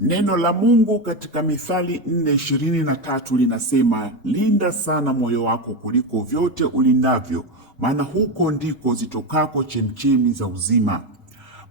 Neno la Mungu katika Mithali 4:23 linasema, linda sana moyo wako kuliko vyote ulindavyo, maana huko ndiko zitokako chemchemi za uzima.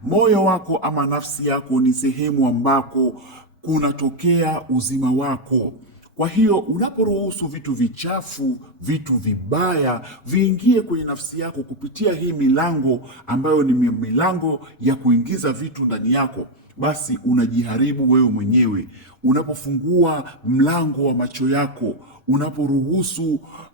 Moyo wako ama nafsi yako ni sehemu ambako kunatokea uzima wako. Kwa hiyo unaporuhusu vitu vichafu, vitu vibaya viingie kwenye nafsi yako kupitia hii milango ambayo ni milango ya kuingiza vitu ndani yako, basi unajiharibu wewe mwenyewe. Unapofungua mlango wa macho yako, unaporuhusu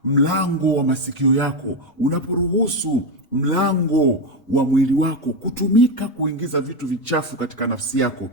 mlango wa masikio yako, unaporuhusu mlango wa mwili wako kutumika kuingiza vitu vichafu katika nafsi yako,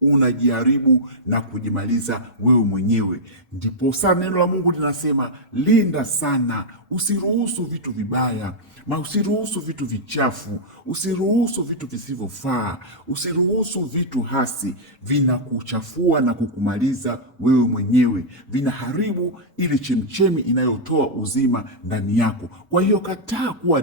unajiharibu na kujimaliza wewe mwenyewe. Ndipo sana neno la Mungu linasema, linda sana, usiruhusu vitu vibaya, usiruhusu vitu vichafu, usiruhusu vitu visivyofaa, usiruhusu vitu hasi. Vinakuchafua na kukumaliza wewe mwenyewe, vinaharibu ile chemchemi inayotoa uzima ndani yako. Kwa hiyo kataa kuwa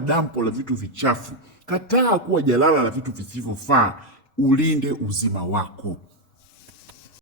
dampo la vitu vichafu, kataa kuwa jalala la vitu visivyofaa, ulinde uzima wako.